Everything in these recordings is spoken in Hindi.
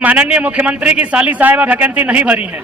माननीय मुख्यमंत्री की साली साहिबा वैकेंसी नहीं भरी है,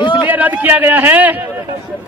इसलिए रद्द किया गया है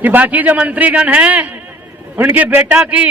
कि बाकी जो मंत्रीगण हैं उनकी बेटा की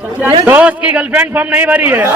दोस्त की गर्लफ्रेंड फॉर्म नहीं भरी है।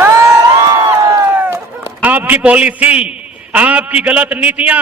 आपकी पॉलिसी, आपकी गलत नीतियां,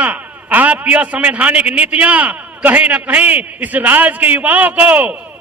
आपकी असंवैधानिक नीतियां कहीं ना कहीं इस राज्य के युवाओं को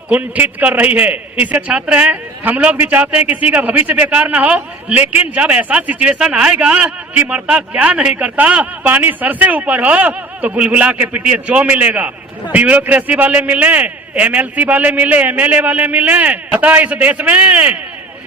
कुंठित कर रही है। इसके छात्र हैं, हम लोग भी चाहते हैं किसी का भविष्य बेकार ना हो, लेकिन जब ऐसा सिचुएशन आएगा कि मरता क्या नहीं करता, पानी सर से ऊपर हो, तो गुलगुला के पिटिए जो मिलेगा। ब्यूरोक्रेसी वाले मिले, एमएलसी वाले मिले, एमएलए वाले मिले। पता इस देश में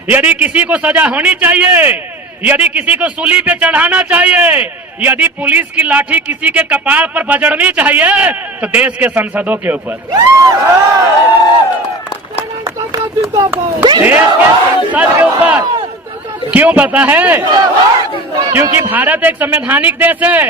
यदि किसी को सजा होनी चाहिए, यदि किसी को सूली पे चढ़ाना चाहिए, यदि पुलिस की लाठी किसी के कपार पर बजड़नी चाहिए, तो देश के सांसदों के ऊपर, देश के संसद के ऊपर। क्यों पता है? क्योंकि भारत एक संवैधानिक देश है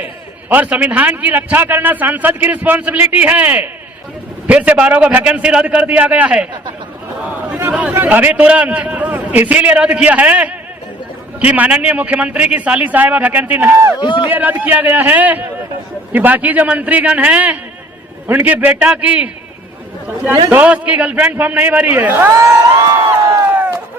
और संविधान की रक्षा करना सांसद की रिस्पॉन्सिबिलिटी है। फिर से 12 को वैकेंसी रद्द कर दिया गया है अभी तुरंत, इसीलिए रद्द किया है कि माननीय मुख्यमंत्री की साली साहिबा वैकेंसी नहीं, इसलिए रद्द किया गया है कि बाकी जो मंत्रीगण हैं उनकी बेटा की दोस्त की गर्लफ्रेंड फॉर्म नहीं भरी है।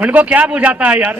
उनको क्या बुझाता है यार?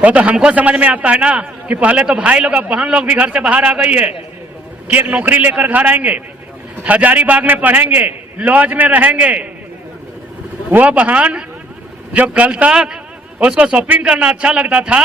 वो तो हमको समझ में आता है ना कि पहले तो भाई लोग, अब बहन लोग भी घर से बाहर आ गई है कि एक नौकरी लेकर घर आएंगे, हजारीबाग में पढ़ेंगे, लॉज में रहेंगे। वो बहन जो कल तक उसको शॉपिंग करना अच्छा लगता था,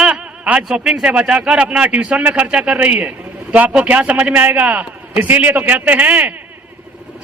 आज शॉपिंग से बचाकर अपना ट्यूशन में खर्चा कर रही है। तो आपको क्या समझ में आएगा? इसीलिए तो कहते हैं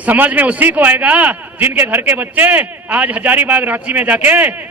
समझ में उसी को आएगा जिनके घर के बच्चे आज हजारीबाग रांची में जाके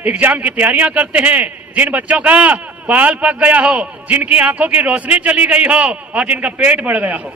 एग्जाम की तैयारियां करते हैं, जिन बच्चों का बाल पक गया हो, जिनकी आंखों की रोशनी चली गई हो और जिनका पेट बढ़ गया हो।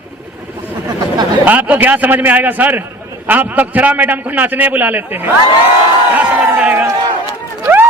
आपको क्या समझ में आएगा सर? आप तख्तरा मैडम को नाचने बुला लेते हैं, क्या समझ में आएगा?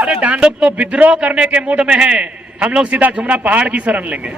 अरे डांडुक तो विद्रोह करने के मूड में है, हम लोग सीधा झुमरा पहाड़ की शरण लेंगे।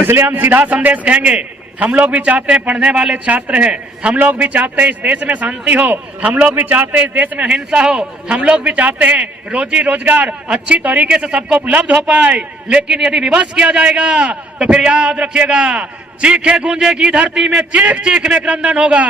इसलिए हम सीधा संदेश कहेंगे, हम लोग भी चाहते हैं पढ़ने वाले छात्र हैं, हम लोग भी चाहते हैं इस देश में शांति हो, हम लोग भी चाहते हैं इस देश में अहिंसा हो, हम लोग भी चाहते हैं रोजी रोजगार अच्छी तरीके से सबको उपलब्ध हो पाए। लेकिन यदि विवश किया जाएगा तो फिर याद रखिएगा, चीखे गूंजेगी धरती में, चीख चीख में क्रंदन होगा।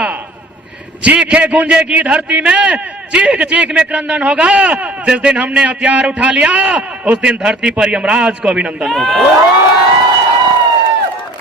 चीखे गूंजेगी धरती में, चीख चीख में क्रंदन होगा। जिस दिन हमने हथियार उठा लिया उस दिन धरती पर यमराज को अभिनंदन होगा।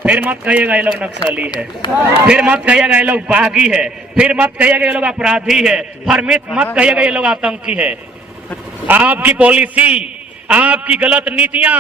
फिर मत कहिएगा ये लोग नक्सली है, फिर मत कहिएगा ये लोग बागी है, फिर मत कहिएगा ये लोग अपराधी है, फिर मत कहिएगा ये लोग आतंकी है। आपकी पॉलिसी, आपकी गलत नीतियां,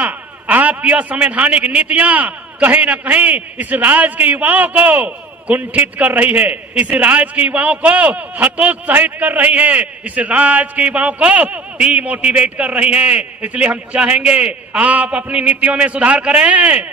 आपकी असंवैधानिक नीतियां कहीं ना कहीं इस राज्य के युवाओं को कुंठित कर रही है, इस राज्य के युवाओं को हतोत्साहित कर रही है, इस राज्य के युवाओं को डीमोटिवेट कर रही है। इसलिए हम चाहेंगे आप अपनी नीतियों में सुधार करें,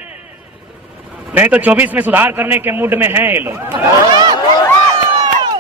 नहीं तो 24 में सुधार करने के मूड में हैं ये लोग।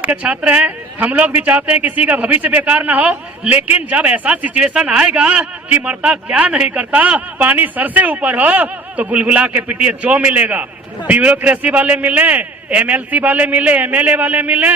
के छात्र हैं, हम लोग भी चाहते हैं किसी का भविष्य बेकार ना हो, लेकिन जब ऐसा सिचुएशन आएगा कि मरता क्या नहीं करता, पानी सर से ऊपर हो, तो गुलगुला के पिटिए जो मिलेगा। ब्यूरोक्रेसी वाले मिले, एमएलसी वाले मिले, एमएलए वाले मिले,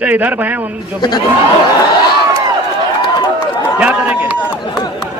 चाहे इधर भय जो भी क्या करेंगे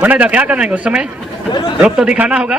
बने, क्या करेंगे उस समय? रूप तो दिखाना होगा।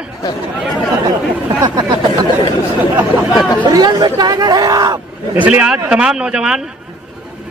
इसलिए आज तमाम नौजवान,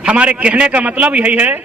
हमारे कहने का मतलब यही है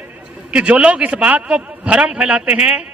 कि जो लोग इस बात को भ्रम फैलाते हैं,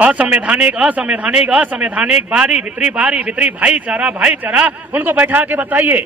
असंवैधानिक असंवैधानिक असंवैधानिक, बारी भितरी भाईचारा भाईचारा, उनको बैठा के बताइए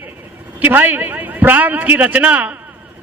कि भाई प्रांत की रचना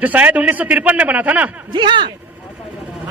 जो शायद 1953 में बना था ना, जी हाँ,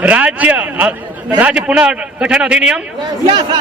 राज्य पुनर्गठन अधिनियम,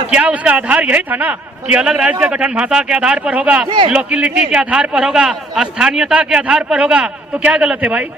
क्या उसका आधार यही था ना कि अलग राज्य का गठन भाषा के आधार पर होगा, लोकेलिटी के आधार पर होगा, स्थानीयता के आधार पर होगा? तो क्या गलत है भाई?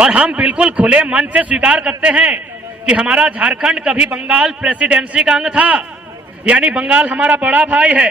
और हम बिल्कुल खुले मन से स्वीकार करते हैं कि हमारा झारखंड कभी बंगाल प्रेसिडेंसी का अंग था, यानी बंगाल हमारा बड़ा भाई है,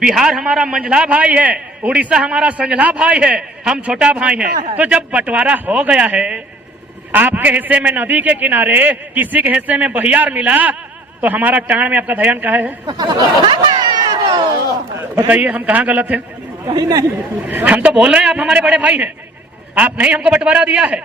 बिहार हमारा मंझला भाई है, उड़ीसा हमारा संझला भाई है, हम छोटा भाई हैं। तो जब बंटवारा हो गया है, आपके हिस्से में नदी के किनारे, किसी के हिस्से में बहियार मिला, तो हमारा टाण में आपका ध्यान कहाँ है? बताइए हम कहाँ गलत हैं? कहीं नहीं। हम तो बोल रहे हैं आप हमारे बड़े भाई हैं, आप नहीं हमको बंटवारा दिया है।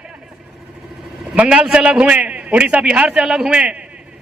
बंगाल से अलग हुए, उड़ीसा बिहार से अलग हुए,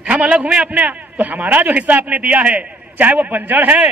हम अलग हुए अपने, तो हमारा जो हिस्सा आपने दिया है, चाहे वो बंजर है,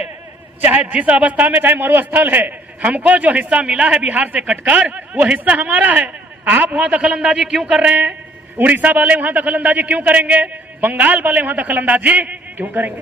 चाहे जिस अवस्था में, चाहे मरुस्थल है, हमको जो हिस्सा मिला है बिहार से कटकर, वो हिस्सा हमारा है। आप वहां दखल अंदाजी क्यों कर रहे हैं? उड़ीसा वाले वहां दखल अंदाजी क्यों करेंगे? बंगाल वाले वहां दखल अंदाजी क्यों करेंगे?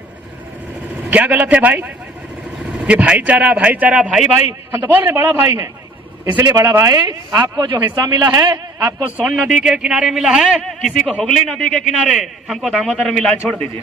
क्या गलत है भाई? ये भाईचारा भाईचारा, भाई भाई, हम तो बोल रहे बड़ा भाई है, इसलिए बड़ा भाई आपको जो हिस्सा मिला है, आपको सोन नदी के किनारे मिला है, किसी को हुगली नदी के किनारे, हमको दामोदर मिला, छोड़ दीजिए।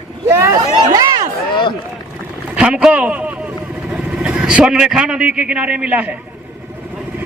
हमको स्वर्णरेखा नदी के किनारे मिला है,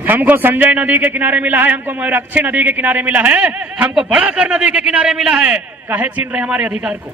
हमको संजय नदी के किनारे मिला है, हमको मयूराक्षी नदी के किनारे मिला है, हमको बड़ाकर नदी के किनारे मिला है। काहे छीन रहे हमारे अधिकार को?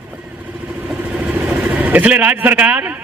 इसलिए राज्य सरकार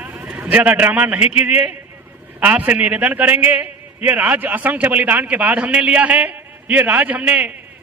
ज्यादा ड्रामा नहीं कीजिए, आपसे निवेदन करेंगे, ये राज्य असंख्य बलिदान के बाद हमने लिया है, ये राज्य हमने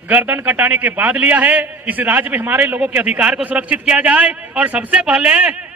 गर्दन कटाने के बाद लिया है। इस राज्य में हमारे लोगों के अधिकार को सुरक्षित किया जाए, और सबसे पहले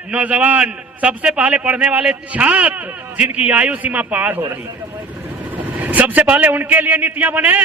नौजवान, सबसे पहले पढ़ने वाले छात्र जिनकी आयु सीमा पार हो रही है, सबसे पहले उनके लिए नीतियां बने।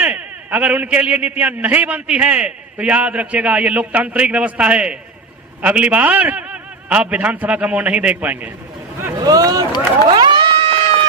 अगर उनके लिए नीतियां नहीं बनती है तो याद रखिएगा, ये लोकतांत्रिक व्यवस्था है, अगली बार आप विधानसभा का मुंह नहीं देख पाएंगे।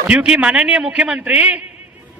क्योंकि माननीय मुख्यमंत्री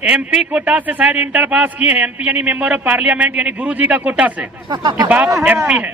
एमपी कोटा से शायद इंटर पास किए हैं, एमपी यानी मेंबर ऑफ पार्लियामेंट, यानी गुरुजी का कोटा से, कि बाप एमपी है।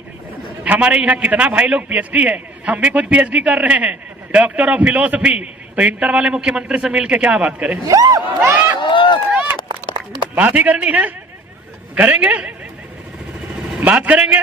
हमारे यहाँ कितना भाई लोग पीएचडी है, हम भी कुछ पीएचडी कर रहे हैं, डॉक्टर ऑफ फिलोसफी, तो इंटर वाले मुख्यमंत्री से मिलकर क्या बात करें? बात ही करनी है, करेंगे, बात करेंगे,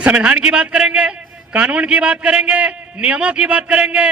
संविधान की बात करेंगे, कानून की बात करेंगे, नियमों की बात करेंगे,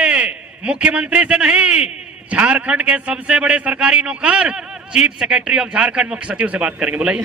मुख्यमंत्री से नहीं। झारखंड के सबसे बड़े सरकारी नौकर चीफ सेक्रेटरी ऑफ झारखंड मुख्य सचिव से बात करेंगे। बुलाइए,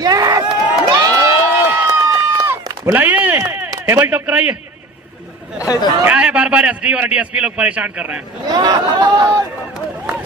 बुलाइए, टेबल टॉक कराइए। क्या है बार बार एसडी और डीएसपी लोग परेशान कर रहे हैं?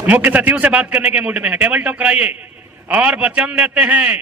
मुख्य सचिव से बात करने के मूड में है, टेबल टॉक कराइए। और वचन देते हैं,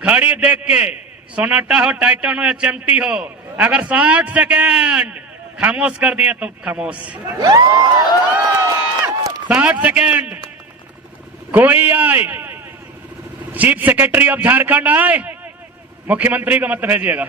घड़ी देख के, सोनाटा हो, टाइटन हो या चमटी हो, अगर 60 सेकेंड खामोश कर दिए तो खामोश। 60 सेकेंड कोई आए, चीफ सेक्रेटरी ऑफ झारखंड आए, मुख्यमंत्री को मत भेजिएगा।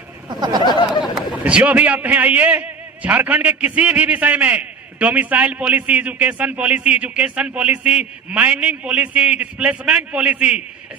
जो भी आते हैं आइए, झारखंड के किसी भी विषय में, domicile policy, education policy, mining policy, displacement policy,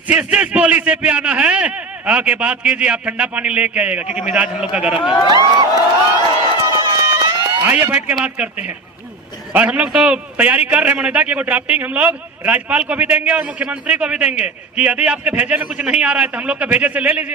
जिस पॉलिसी पे आना है आके बात कीजिए। आप ठंडा पानी लेके आइएगा, क्योंकि मिजाज हम लोग का गर्म है। आइए बैठ के बात करते हैं। और हम लोग तो तैयारी कर रहे हैं मनोदा की, ड्राफ्टिंग हम लोग राज्यपाल को भी देंगे और मुख्यमंत्री को भी देंगे, कि यदि आपके भेजे में कुछ नहीं आ रहा है तो हम लोग के भेजे से ले लीजिए।